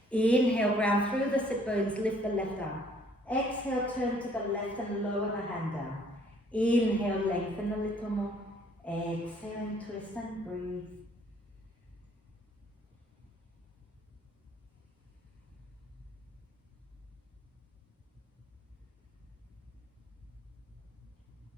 Inhale, ground through the sit bones, lift the left arm. Exhale, turn to the left and lower the hand down. Inhale, lengthen a little more. Exhale and twist and breathe.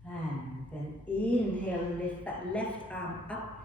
And then inhale, lift that left arm up.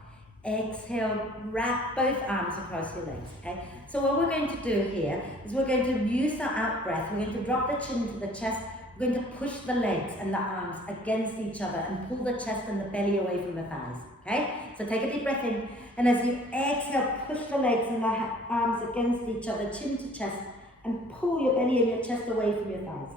Exhale, wrap both arms across your legs, okay? So what we're going to do here is we're going to use the out breath. We're going to drop the chin to the chest. We're going to push the legs and the arms against each other and pull the chest and the belly away from the thighs, okay? So take a deep breath in, and as you exhale, push the legs and the arms against each other, chin to chest, and pull your belly and your chest away from your thighs.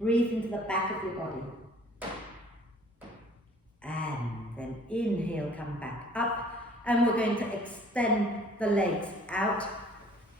Breathe into the back of your body. And then inhale, come back up. And we're going to extend the legs out.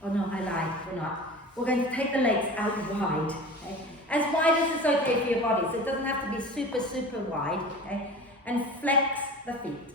Oh no, I lied, we're not. We're going to take the legs out wide. Okay? As wide as it's okay for your body, so it doesn't have to be super, super wide. Okay? And flex the feet.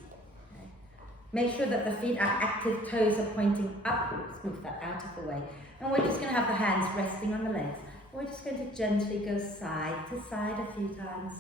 Okay? Make sure that the feet are active, toes are pointing up. Let's move that out of the way. And we're just going to have the hands resting on the legs. We're just going to gently go side to side a few times.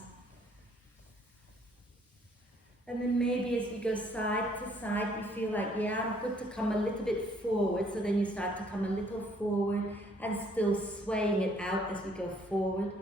And then maybe as we go side to side, you feel like, yeah, I'm good to come a little bit forward. So then you start to come a little forward and still swaying it out as we go forward.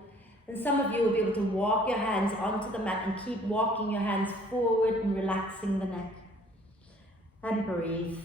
And some of you will be able to walk your hands onto the mat and keep walking your hands forward and relaxing the neck. And breathe.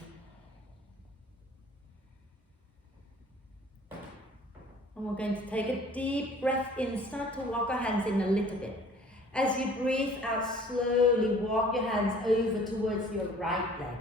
And we're going to take a deep breath in. Start to walk our hands in a little bit. As you breathe out, slowly walk your hands over towards your right leg.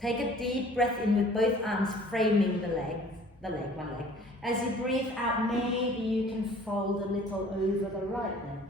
Take a deep breath in with both arms framing one leg. As you breathe out, maybe you can fold a little over the right leg.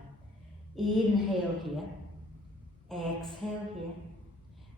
Inhale here, exhale here,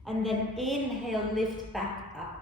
and then inhale, lift back up.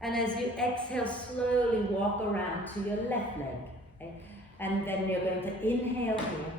And as you exhale, slowly walk around to your left leg. Okay? And then you're going to inhale here.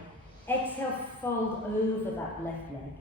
Exhale, fold over that left leg.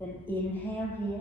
Then inhale here,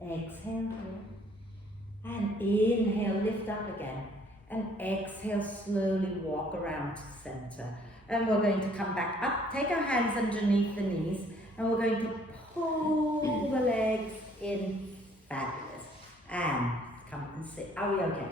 exhale here, and inhale, lift up again. And exhale, slowly walk around to center. And we're going to come back up, take our hands underneath the knees, and we're going to pull the legs in. Fabulous. And come and sit. Are we okay?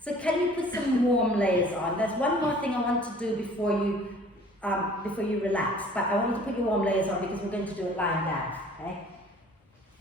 So can you put some warm layers on? There's one more thing I want to do before you relax, but I want you to put your warm layers on because we're going to do it lying down, okay?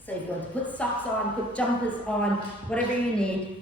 So if you want to put socks on, put jumpers on, whatever you need.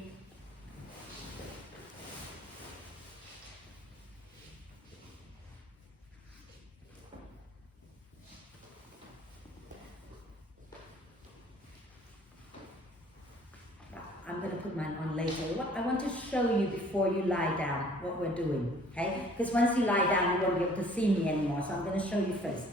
I'm going to put mine on later. I want to show you before you lie down what we're doing, okay? Because once you lie down, you won't be able to see me anymore, so I'm going to show you first.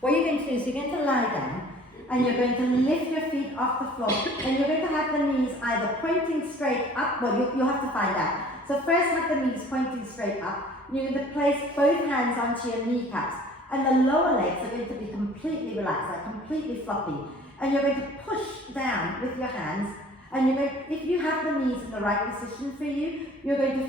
What you're going to do is you're going to lie down, and you're going to lift your feet off the floor, and you're going to have the knees either pointing straight up, well, you'll have to find out. So first have the knees pointing straight up, and you're going to place both hands onto your kneecaps, And the lower legs are going to be completely relaxed, like completely floppy. And you're going to push down with your hands. And you're going, if you have the knees in the right position for you, you're going to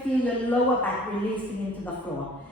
feel your lower back releasing into the floor.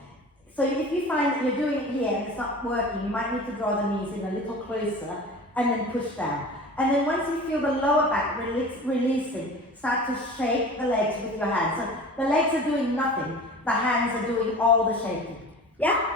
So if you find that you're doing it here and it's not working, you might need to draw the knees in a little closer and then push down. And then once you feel the lower back releasing, start to shake the legs with your hands. So the legs are doing nothing, the hands are doing all the shaking. Yeah?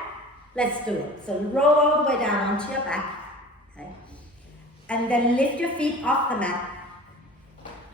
Let's do it. So roll all the way down onto your back. Okay? And then lift your feet off the mat.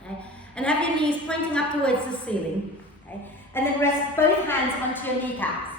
Okay? And have your knees pointing up towards the ceiling. Okay? And then rest both hands onto your kneecaps.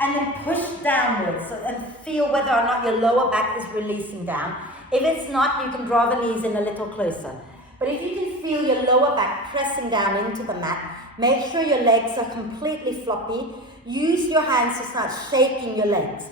And then push downwards and feel whether or not your lower back is releasing down. If it's not, you can draw the knees in a little closer. But if you can feel your lower back pressing down into the mat, make sure your legs are completely floppy. Use your hands to start shaking your legs.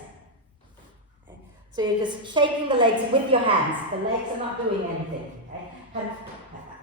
Okay? So you're just shaking the legs with your hands. The legs are not doing anything. Okay? Kind of like that.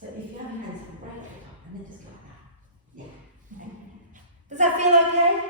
So if you have your hands right at the top, and then just like that. Yeah. Okay. Does that feel okay?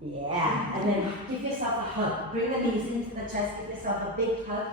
Yeah. And then give yourself a hug. Bring the knees into the chest. Give yourself a big hug.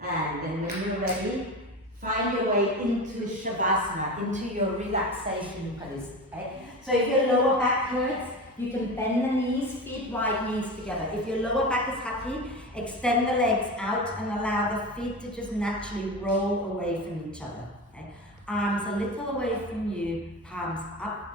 And then when you're ready, find your way into Shavasana, into your relaxation pose. Okay? So if your lower back hurts, you can bend the knees, feet wide, knees together. If your lower back is happy, extend the legs out and allow the feet to just naturally roll away from each other. Okay? Arms a little away from you, palms up.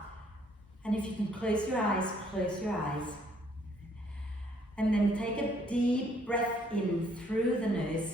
And if you can close your eyes, close your eyes. And then take a deep breath in through the nose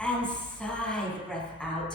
and sigh the breath out.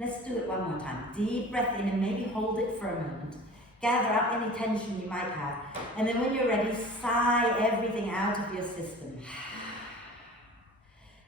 Let's do it one more time. Deep breath in and maybe hold it for a moment. Gather up any tension you might have. And then when you're ready, sigh everything out of your system.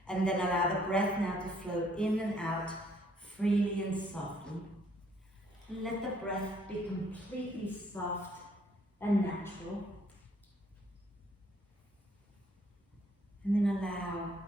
And then allow the breath now to flow in and out freely and softly. And let the breath be completely soft and natural. And then allow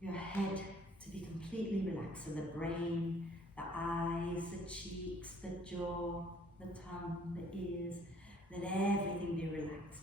your head to be completely relaxed. So the brain, the eyes, the cheeks, the jaw, the tongue, the ears, let everything be relaxed.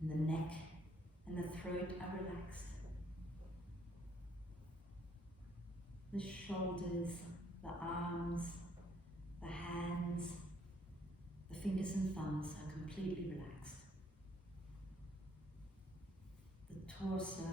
And the neck and the throat are relaxed. The shoulders, the arms, the hands, the fingers and thumbs are completely relaxed. The torso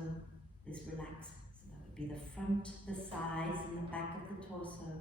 is relaxed, so that would be the front, the sides, and the back of the torso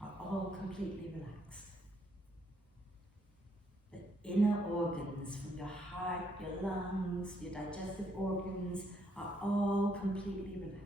are all completely relaxed. The inner organs, from your heart, your lungs, your digestive organs, are all completely relaxed.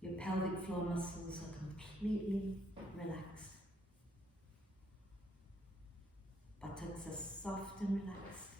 Your pelvic floor muscles are completely relaxed. Buttocks are soft and relaxed.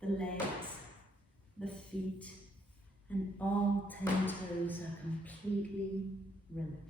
The legs, the feet, and all 10 toes are completely relaxed.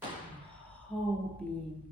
The whole being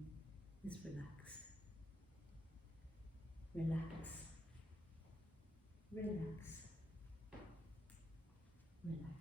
is relaxed. Relax. Relax. Relax.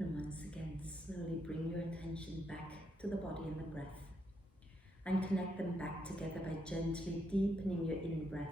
And once again, slowly bring your attention back to the body and the breath, and connect them back together by gently deepening your in-breath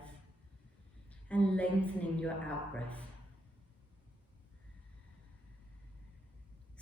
and lengthening your out-breath.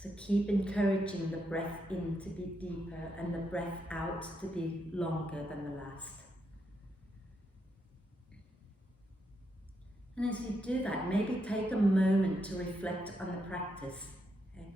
So keep encouraging the breath in to be deeper and the breath out to be longer than the last. And as you do that, maybe take a moment to reflect on the practice. Okay?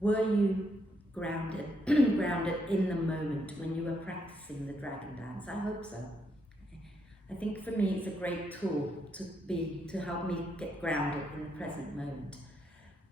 Were you grounded, grounded in the moment when you were practicing the dragon dance? I hope so. Okay? I think for me it's a great tool to help me get grounded in the present moment.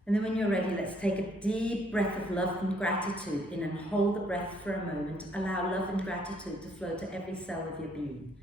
And then when you're ready, let's take a deep breath of love and gratitude in and hold the breath for a moment. Allow love and gratitude to flow to every cell of your being.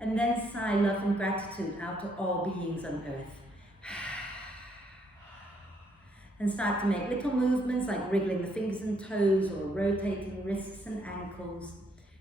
And then sigh love and gratitude out to all beings on earth. And start to make little movements like wriggling the fingers and toes or rotating wrists and ankles,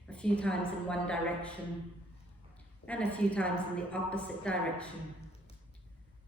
a few times in one direction and a few times in the opposite direction.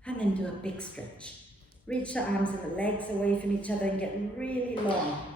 And then do a big stretch. Reach the arms and the legs away from each other and get really long.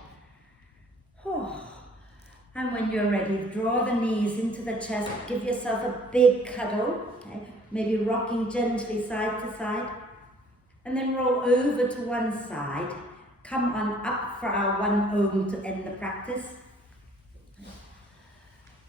And when you're ready, draw the knees into the chest, give yourself a big cuddle, okay? Maybe rocking gently side to side. And then roll over to one side. Come on up for our one Om to end the practice.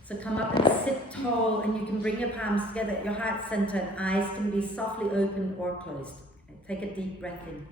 So come up and sit tall, and you can bring your palms together at your heart center and eyes can be softly opened or closed. Okay, take a deep breath in.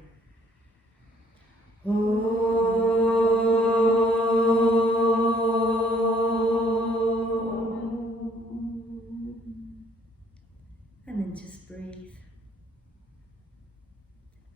And then just breathe.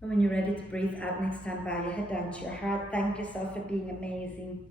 And when you're ready to breathe out next time, bow your head down to your heart. Thank yourself for being amazing.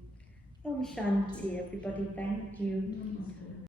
Om Shanti, everybody. Thank you.